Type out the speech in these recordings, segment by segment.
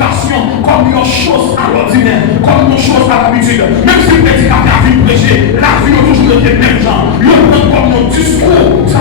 prédication comme une chose à l'ordinaire, comme une chose à l'habitude. Même si le prédicateur a vu prêcher, la vie a toujours été même gens. Il prend comme un discours, ça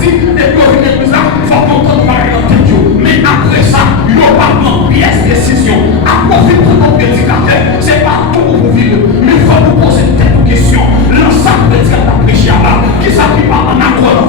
dit, et puis au final, il faut qu'on entende parler dans tête. Mais après ça, il n'y a pas de pièce décision. À profit de ton prédicateur, c'est pas tout pour vous vivre. Mais il faut vous poser telle question. L'ensemble prédicateur prêché là, qui s'appuie pas en accord